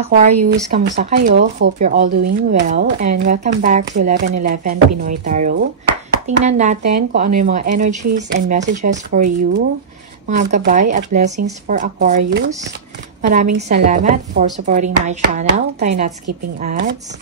Aquarius, kamusta kayo? Hope you're all doing well and welcome back to 1111 Pinoy Tarot. Tingnan natin kung ano yung mga energies and messages for you, mga gabay at blessings for Aquarius. Maraming salamat for supporting my channel. Try not skipping ads.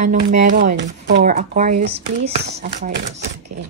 Anong meron for Aquarius, please? Aquarius, okay.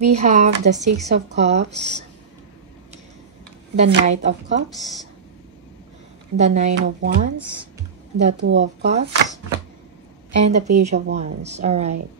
We have the Six of Cups, the Knight of Cups, the Nine of Wands, the Two of Cups, and the Page of Wands. All right.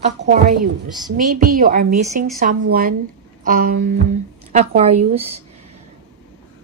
Aquarius, maybe you are missing someone. Aquarius,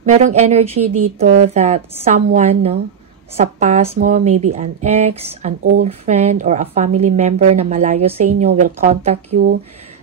merong energy dito that someone, no, sa past mo, maybe an ex, an old friend, or a family member na malayo sa inyo will contact you,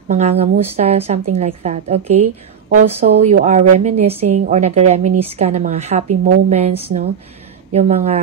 mangangamusta, something like that, okay? Also, you are reminiscing or nag-reminisce ka ng mga happy moments, no? Yung mga,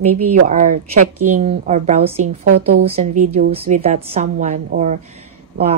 maybe you are checking or browsing photos and videos with that someone or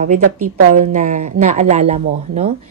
with the people na naalala mo, no?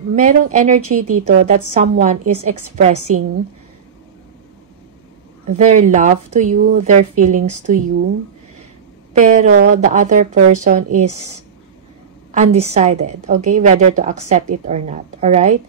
Merong energy dito that someone is expressing their love to you, their feelings to you, pero the other person is undecided, okay, whether to accept it or not, alright?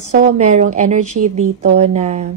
So, merong energy dito na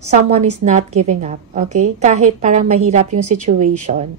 someone is not giving up, okay? Kahit parang mahirap yung situation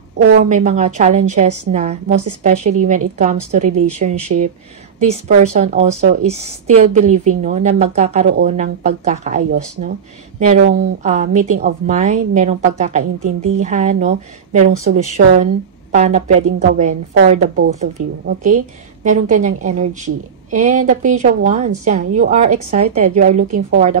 or may mga challenges na, most especially when it comes to relationship, this person also is still believing, no, na magkakaroon ng pagkakaayos, no? Merong meeting of mind, merong pagkakaintindihan, no? Merong solusyon pa na pwedeng gawin for the both of you, okay? Merong kanyang energy. And the Page of Wands, yeah, you are excited, you are looking forward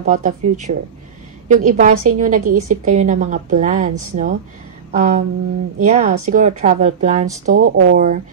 about the future. Yung iba sa inyo, nag-iisip kayo ng mga plans, no? Yeah, siguro travel plans to or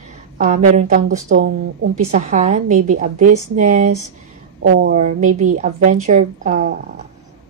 meron kang gustong umpisahan, maybe a business or maybe a venture,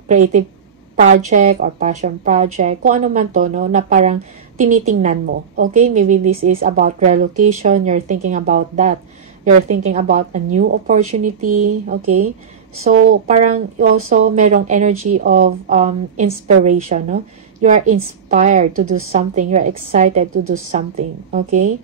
creative project or passion project, kung ano man to, no, na parang tinitingnan mo, okay? Maybe this is about relocation, you're thinking about that, you're thinking about a new opportunity, okay? So, parang also merong energy of inspiration, no? You are inspired to do something, you're excited to do something, okay?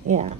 Yeah.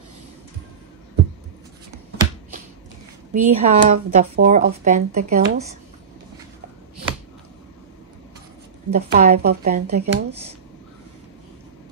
We have the Four of Pentacles, the Five of Pentacles.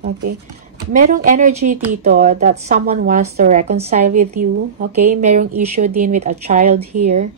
Okay. Merong energy dito that someone wants to reconcile with you. Okay. Merong issue din with a child here.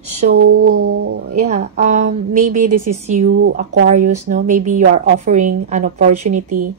So, yeah. Maybe this is you, Aquarius, no? Maybe you are offering an opportunity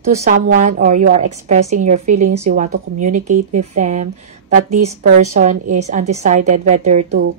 to someone or you are expressing your feelings, you want to communicate with them, but this person is undecided whether to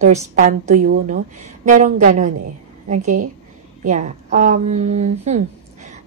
respond to you, no? Merong ganon eh. Okay? Yeah.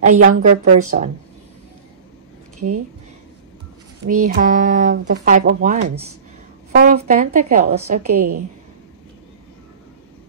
A younger person. Okay? We have the Five of Wands. Four of Pentacles. Okay.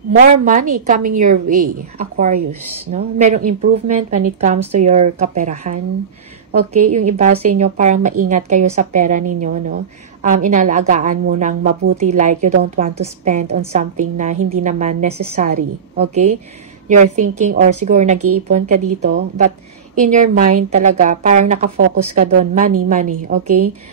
More money coming your way, Aquarius, no? Merong improvement when it comes to your kaperahan. Okay, yung iba sa inyo parang maingat kayo sa pera ninyo, no? Inalagaan mo ng mabuti, like you don't want to spend on something na hindi naman necessary. Okay? You're thinking or siguro nag-iipon ka dito, but in your mind talaga, parang nakafocus ka doon, money, okay?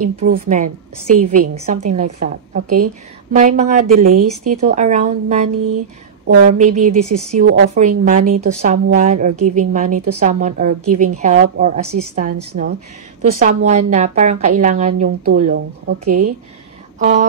Improvement, saving, something like that, okay? May mga delays dito around money, or maybe this is you offering money to someone, or giving money to someone, or giving help or assistance, no? To someone na parang kailangan yung tulong, okay?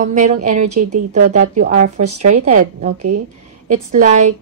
Merong energy dito that you are frustrated, okay? It's like,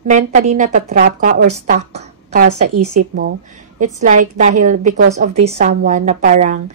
mentally natatrap ka or stuck ka sa isip mo. It's like because of this someone na parang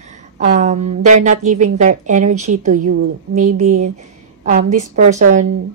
they're not giving their energy to you. Maybe this person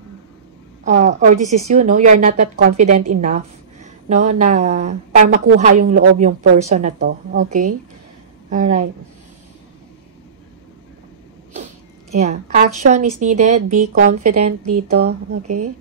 or this is you, no? You're not that confident enough, no? Na para makuha yung loob yung person na to. Okay? Alright. Yeah. Action is needed. Be confident dito. Okay?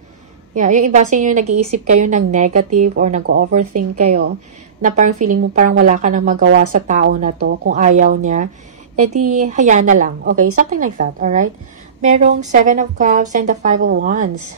Yeah, yung iba sa inyo nag-iisip kayo ng negative or nag-overthink kayo. na parang feeling mo parang wala ka nang magawa sa tao na to, kung ayaw niya, edi hayaan na lang. Okay? Something like that. Alright? Merong 7 of Cups and the 5 of Wands.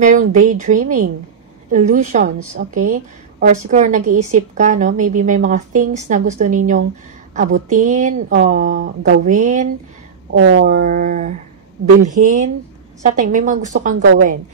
Merong daydreaming, illusions, okay? Or siguro nag-iisip ka, no? Maybe may mga things na gusto ninyong abutin, o gawin, or bilhin. Something, may mga gusto kang gawin.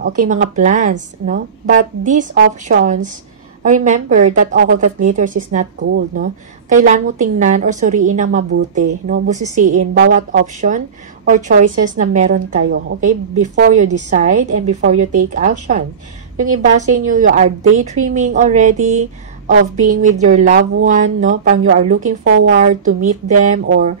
Okay, mga plans, no? But these options, remember that all that glitters is not gold, no? Kailangan mo tingnan or suriin ng mabuti, no? Busisiin bawat option or choices na meron kayo, okay? Before you decide and before you take action. Yung iba sa inyo, you are daydreaming already of being with your loved one, no? Parang you are looking forward to meet them or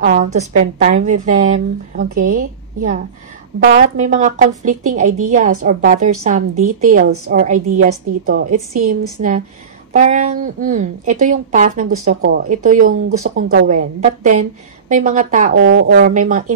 to spend time with them, okay? Yeah. But may mga conflicting ideas or bothersome details or ideas dito. It seems na parang, ito yung path na gusto ko. Ito yung gusto kong gawin. But then, may mga tao or may mga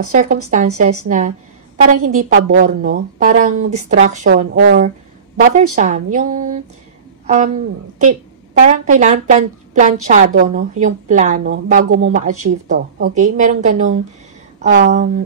circumstances na parang hindi pabor, no? Parang distraction or bothersome. Yung, parang kailangan planchado, no? Yung plano bago mo ma-achieve to. Okay? Merong ganong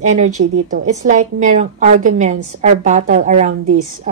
energy dito. It's like merong arguments or battle around this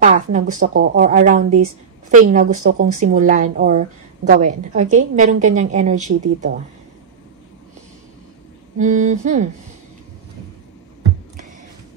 path na gusto ko or around this thing na gusto kong simulan or gawin. Okay? Merong ganyang energy dito.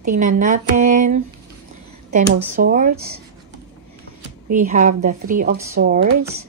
Tingnan natin. 10 of Swords. We have the 3 of Swords,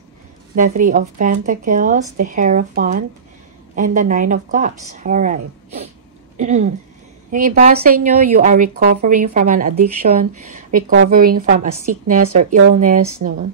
the 3 of Pentacles, the Hierophant, and the 9 of Cups. Alright. Yung iba sa inyo, you are recovering from an addiction, recovering from a sickness or illness, no?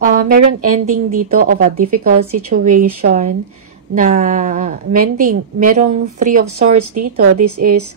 Merong ending dito of a difficult situation na mending. Merong 3 of Swords dito. This is,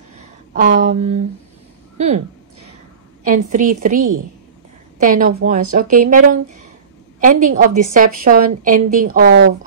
and 3-3. 10 of Wands. Okay, merong ending of deception, ending of,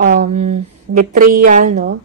betrayal, no?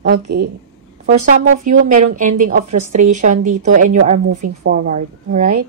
Okay. For some of you, merong ending of frustration dito and you are moving forward. Alright?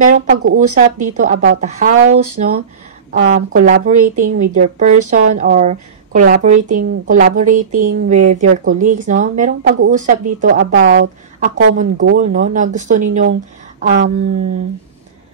Merong pag-uusap dito about the house, no? Collaborating with your person or collaborating with your colleagues, no? Merong pag-uusap dito about a common goal, no? Na gusto ninyong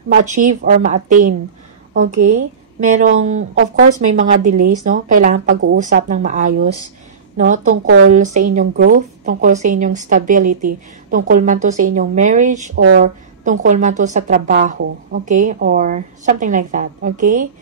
ma-achieve or ma-attain. Okay? Merong, of course, may mga delays, no? Kailangan pag-uusap ng maayos, no? Tungkol sa inyong growth, tungkol sa inyong stability, tungkol man to sa inyong marriage, or tungkol man to sa trabaho, okay? Or something like that, okay?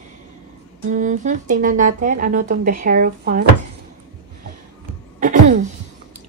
Tingnan natin, ano tong the Hierophant.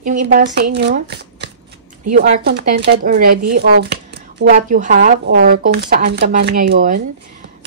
Yung iba sa inyo, you are contented already of what you have, or kung saan ka man ngayon,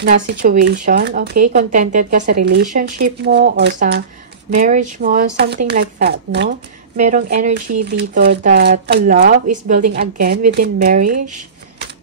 na situation, okay? Contented ka sa relationship mo or sa marriage mo, something like that, no? Merong energy dito that a love is building again within marriage,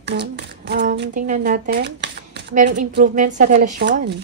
no? Tingnan natin. Merong improvement sa relasyon.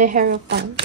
The Hierophant.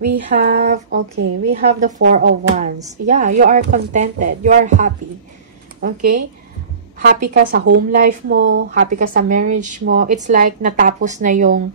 We have the 4 of Wands. Yeah, you are contented. You are happy. Okay? Happy ka sa home life mo, happy ka sa marriage mo. It's like natapos na yung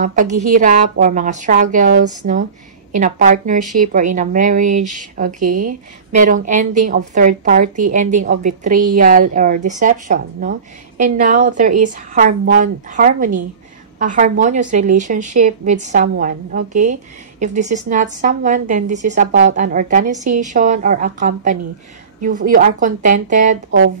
paghihirap or mga struggles, no? In a partnership or in a marriage, okay? Merong ending of third party, ending of betrayal or deception, no? And now there is harmony, a harmonious relationship with someone, okay? If this is not someone, then this is about an organization or a company. You are contented of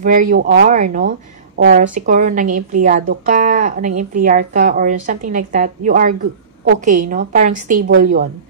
where you are, no? Or siguro nang-empleyado ka, nang-empleyar ka, or something like that. You are okay, no? Parang stable yon.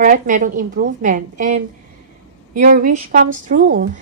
Alright? Merong improvement. And your wish comes true.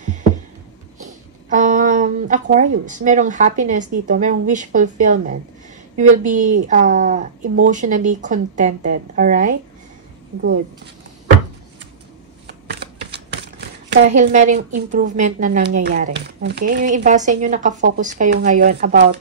Aquarius. Merong happiness dito. Merong wish fulfillment. You will be emotionally contented. Alright? Good. Dahil merong improvement na nangyayari. Okay? Yung iba sa inyo, nakafocus kayo ngayon about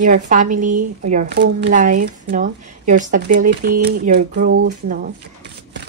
your family, or your home life, no? Your stability, your growth, no?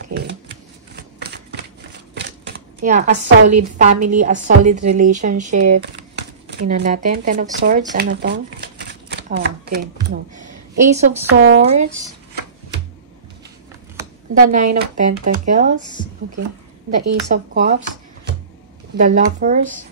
Okay. Yeah, a solid family, a solid relationship. Tingnan natin. 10 of Swords. Ano to? Okay, no. Ace of Swords, the Nine of Pentacles, okay, the Ace of Cups, the Lovers,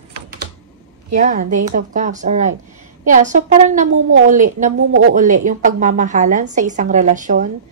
yeah, the Eight of Cups, alright. Yeah, so parang namumuo uli yung pagmamahalan sa isang relasyon,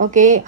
okay,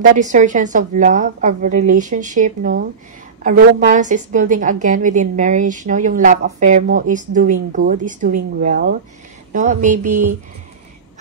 the resurgence of love, of relationship, no, a romance is building again within marriage, no, yung love affair mo is doing good, is doing well, no, maybe,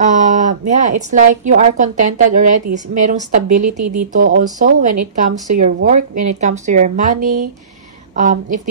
yeah, it's like you are contented already. Merong stability dito also when it comes to your work, when it comes to your money. If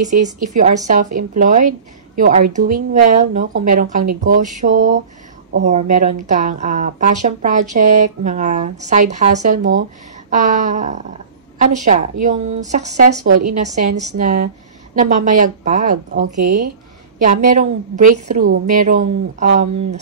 you are self-employed, you are doing well, no? Kung meron kang negosyo or meron kang passion project, mga side hustle mo, ano siya, yung successful in a sense na namamayagpag, okay? Yeah, merong breakthrough, merong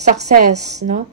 success, no?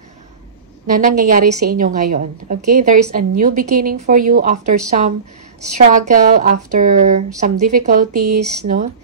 Na nangyayari sa inyo ngayon. Okay? There is a new beginning for you after some struggle, after some difficulties, no?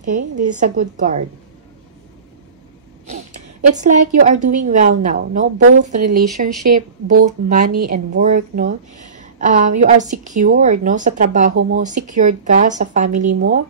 Okay? This is a good card. It's like you are doing well now, no? Both relationship, both money and work, no? You are secured, no? Sa trabaho mo, secured ka sa family mo,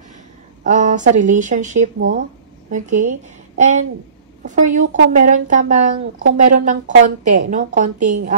sa relationship mo, okay? And for you, kung meron mang konti, no, konting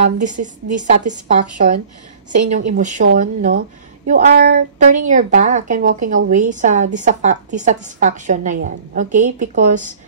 dissatisfaction sa inyong emosyon, no, you are turning your back and walking away sa dissatisfaction na yan, okay? Because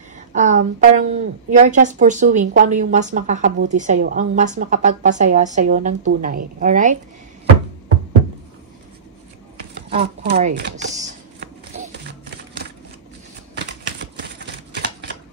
parang you're just pursuing kung ano yung mas makakabuti sa'yo, ang mas makapagpasaya sa'yo ng tunay, alright? Aquarius.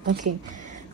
Okay.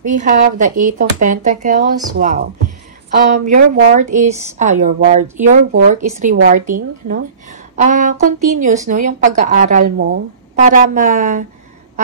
We have the Eight of Pentacles. Wow. Your work is rewarding, no? Continuous, no, yung pag-aaral mo para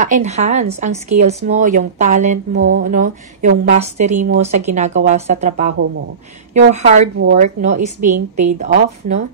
enhance ang skills mo, yung talent mo, no, yung mastery mo sa ginagawa sa trabaho mo. Your hard work, no, is being paid off, no?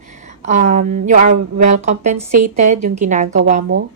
You are well compensated yung ginagawa mo.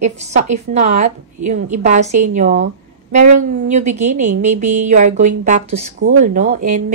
If not, yung iba sa inyo, merong new beginning. Maybe you are going back to school, no? And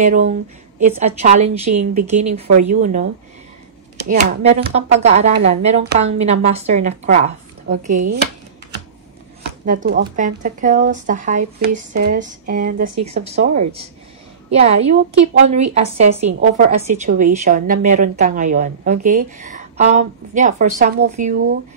it's a challenging beginning for you, no? Yeah, meron kang pag-aaralan, meron kang minamaster na craft, okay? The Two of Pentacles, the High Priestess, and the Six of Swords. Yeah, you will keep on reassessing over a situation na meron ka ngayon, okay? Yeah, for some of you,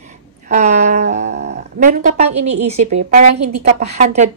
meron ka pang iniisip parang hindi ka pa 100%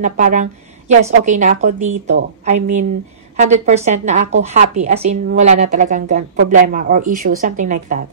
na parang, yes, okay na ako dito. I mean, 100% na ako happy, as in, wala na talagang problema or issue, something like that.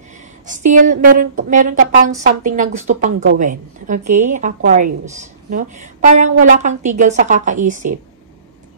Still, meron ka pang something na gusto pang gawin. Okay? Aquarius. No? Parang wala kang tigil sa kakaisip.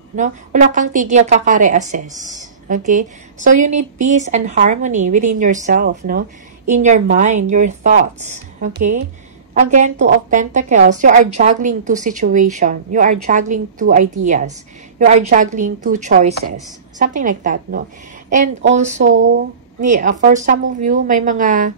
No? Wala kang tigil kaka-reassess. Okay? So, you need peace and harmony within yourself, no? In your mind, your thoughts. Okay? Again, Two of Pentacles, you are juggling two situations. You are juggling two ideas. You are juggling two choices. Something like that, no? And also, yeah, for some of you, may mga,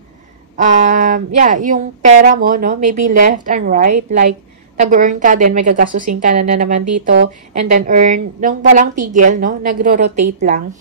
yeah, yung pera mo, no? Maybe left and right. Like, nag-earn ka, then may gagastusin ka na naman dito. And then earn, nung walang tigil, no? Nagro-rotate lang.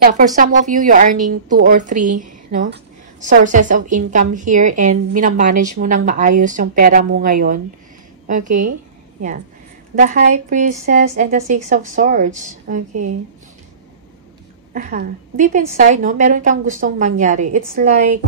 Yeah, for some of you, you're earning 2 or 3, no, sources of income here and minamanage mo ng maayos yung pera mo ngayon. Okay? Yeah. The High Priestess and the Six of Swords. Okay. Deep inside, no, meron kang gustong mangyari. It's like,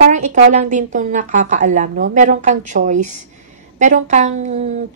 parang ikaw lang din itong nakakaalam, no? Meron kang choice. Meron kang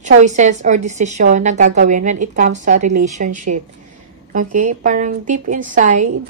choices or decision na gagawin when it comes to a relationship. Okay, parang deep inside,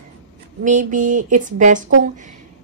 maybe it's best kung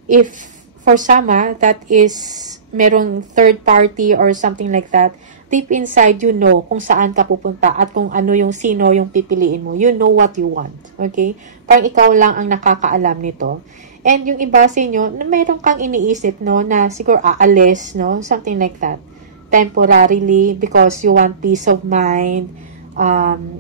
if for some, that is merong third party or something like that, deep inside you know kung saan ka pupunta at kung ano yung sino yung pipiliin mo. You know what you want. Okay? Parang ikaw lang ang nakakaalam nito. And yung iba sa inyo, na meron kang iniisip, no, na siguro aalis, no, something like that. Temporarily because you want peace of mind.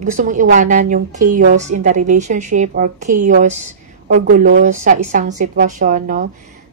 Gusto mong iwanan yung chaos in the relationship or chaos or gulo sa isang sitwasyon, no?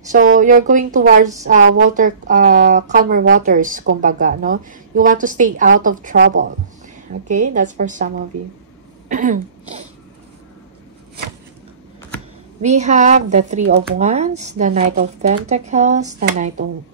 So, you're going towards calmer waters, kumbaga, no? You want to stay out of trouble. Okay? That's for some of you. We have the Three of Wands, the Knight of Pentacles, the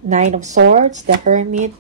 Nine of Swords, the Hermit,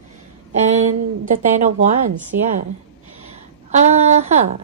and the Ten of Wands. Yeah.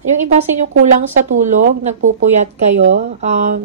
Yung iba sa inyo kulang sa tulog, nagpupuyat kayo,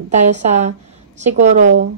dahil sa, siguro,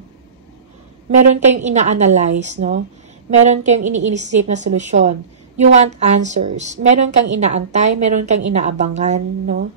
meron kayong ina-analyze, no? Meron kayong iniisip na solusyon. You want answers. Meron kang inaantay, meron kang inaabangan, no?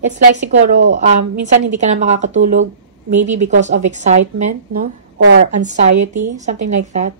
It's like siguro, minsan hindi ka na makakatulog, maybe because of excitement, no? Or anxiety, something like that.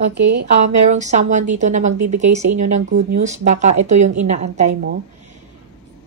Okay? Merong someone dito na magbibigay sa inyo ng good news, baka ito yung inaantay mo.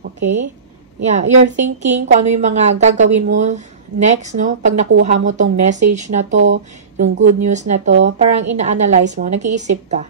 Okay? Yeah, you're thinking kung ano yung mga gagawin mo next, no? Pag nakuha mo tong message na to, yung good news na to, parang ina-analyze mo, nag-iisip ka.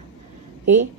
Okay?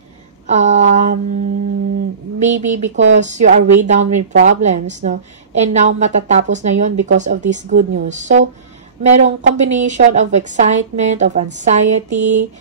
Maybe because you are weighed down with problems, no? And now, matatapos na yon because of this good news. So, merong combination of excitement, of anxiety,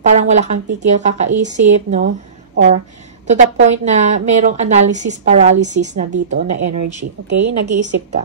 parang wala kang tigil kakaisip, no? Or, to the point na merong analysis paralysis na dito, na energy. Okay? Nag-iisip ka.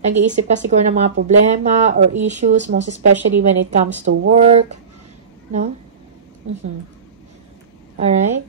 Nag-iisip ka siguro ng mga problema or issues, most especially when it comes to work. No? Alright?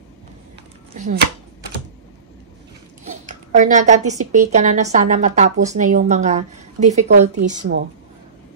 Or nag-anticipate ka na sana matapos na yung mga difficulties mo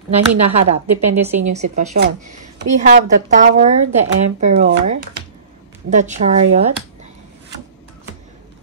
na hinaharap. Depende sa inyong sitwasyon. We have the Tower, the Emperor, the Chariot,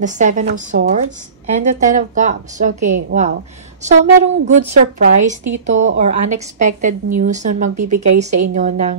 the Seven of Swords, and the Ten of Cups. Okay, wow. So, merong good surprise dito or unexpected news na magbibigay sa inyo ng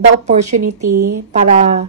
the opportunity para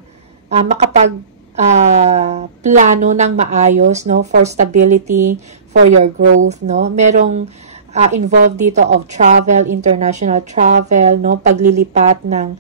plano ng maayos, no, for stability, for your growth, no. Merong involved dito of travel, international travel, no, paglilipat ng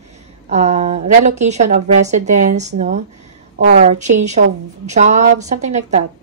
relocation of residence, no, or change of job, something like that.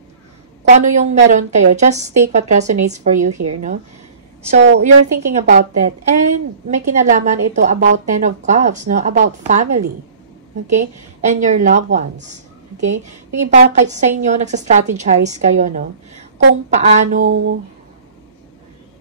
Kung ano yung meron kayo, just take what resonates for you here, no? So, you're thinking about that. And may kinalaman ito about Ten of Cups, no? About family. Okay? And your loved ones. Okay? Yung iba sa inyo, nagsa-strategize kayo, no? Kung paano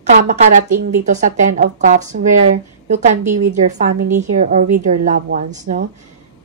ka makarating dito sa Ten of Cups where you can be with your family here or with your loved ones, no?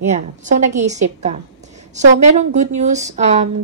Yeah. So, nag-iisip ka. So, merong good news,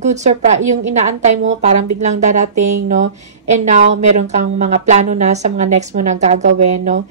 good surprise, yung inaantay mo, parang biglang darating, no? And now, meron kang mga plano na sa mga next mo na gagawin, no?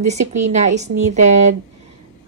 Disiplina is needed.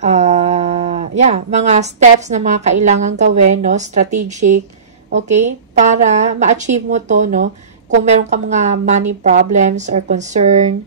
Mga steps na mga kailangan gawin, no? Strategic, okay? Para ma-achieve mo to, no? Kung meron kang mga money problems or concern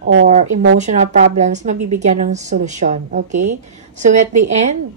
or emotional problems, mabibigyan ng solusyon, okay? So, at the end,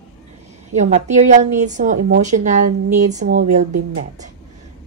yung material needs mo, emotional needs mo will be met.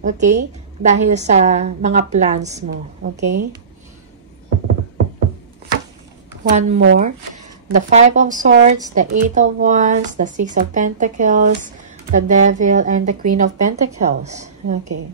Okay? Dahil sa mga plans mo. Okay? One more. The Five of Swords, the Eight of Wands, the Six of Pentacles, the Devil, and the Queen of Pentacles. Okay.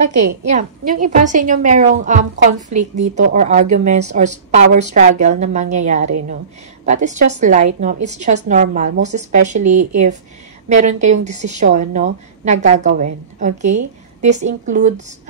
Okay, yeah. Yung iba sa inyo merong conflict dito or arguments or power struggle na mangyayari, no? But it's just light, no? It's just normal. Most especially if meron kayong desisyon, no? Na gagawin. Okay? This includes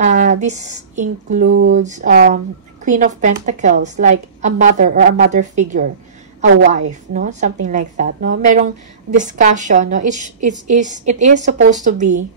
Queen of Pentacles, like a mother or a mother figure. A wife, no? Something like that, no? Merong discussion, no? It is supposed to be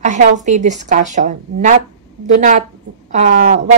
a healthy discussion. Wag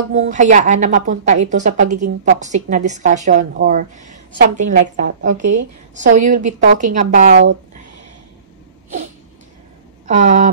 mong hayaan na mapunta ito sa pagiging toxic na discussion or something like that. Okay? So, you will be talking about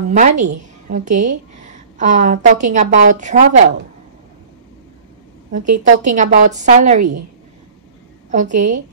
money. Okay? Talking about travel. Okay? Talking about salary. Okay?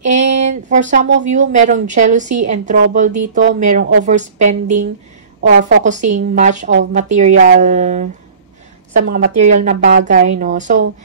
And for some of you, merong jealousy and trouble dito. Merong overspending or focusing much of material sa mga material na bagay, no? So,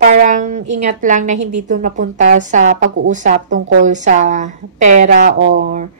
parang ingat lang na hindi ito napunta sa pag-uusap tungkol sa pera or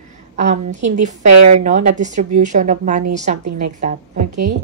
hindi fair, no? Na distribution of money, something like that. Okay?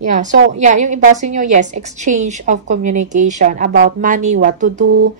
Yeah, so, yeah, yung iba sa inyo, yes, exchange of communication about money, what to do,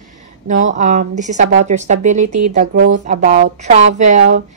no? This is about your stability, the growth, about travel,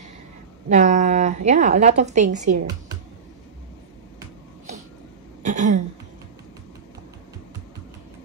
yeah, a lot of things here.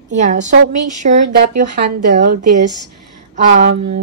Yeah, so make sure that you handle this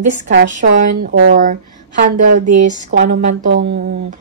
discussion or handle this kung ano man tong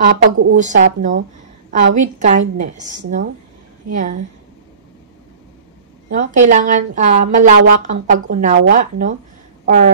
pag-uusap, no? With kindness, no? Yeah. No? Kailangan malawak ang pag-unawa, no? Or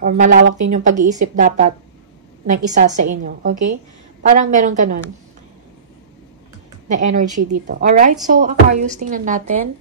malawak din yung pag-iisip dapat ng isa sa inyo, okay? Parang meron ganun na energy dito. Alright, so Aquarius, tingnan natin.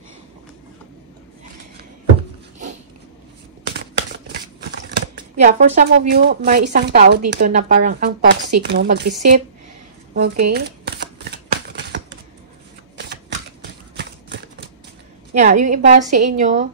Yeah, for some of you, may isang tao dito na parang ang toxic, no? Mag-isip, okay? Yeah, yung iba sa inyo,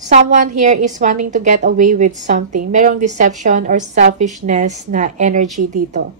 someone here is wanting to get away with something. Merong deception or selfishness na energy dito.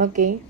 Okay?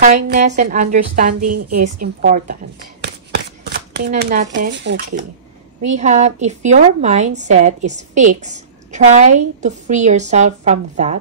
Kindness and understanding is important. Tingnan natin. Okay. We have, if your mindset is fixed, try to free yourself from that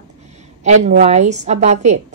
and rise above it.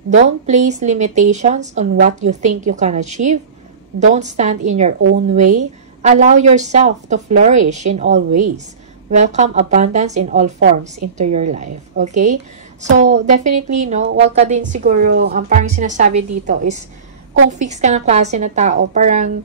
Don't place limitations on what you think you can achieve. Don't stand in your own way. Allow yourself to flourish in all ways. Welcome abundance in all forms into your life. Okay? So, definitely, no, wag ka din siguro, parang sinasabi dito is, kung fixed ka na klase na tao, parang,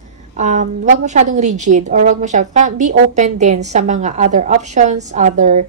wag masyadong rigid or wag masyadong, be open din sa mga other options, other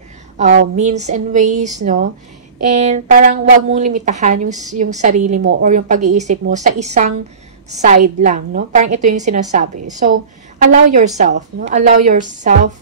means and ways, no? And parang wag mong limitahan yung sarili mo or yung pag-iisip mo sa isang side lang, no? Parang ito yung sinasabi. So, allow yourself, no? Allow yourself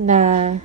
na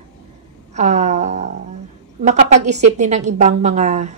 makapag-isip din ng ibang mga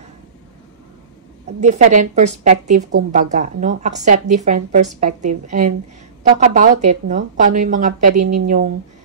different perspective, kumbaga, no? Accept different perspective and talk about it, no? Kung ano yung mga pwede ninyong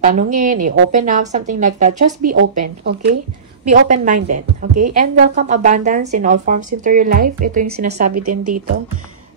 tanungin, open up, something like that. Just be open, okay? Be open-minded, okay? And welcome abundance in all forms into your life. Ito yung sinasabi din dito.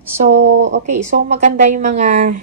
So, okay. So, maganda yung mga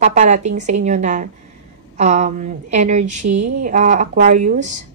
paparating sa inyo na energy, Aquarius.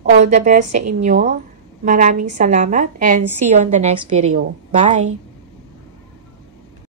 All the best sa inyo. Maraming salamat and see you on the next video. Bye!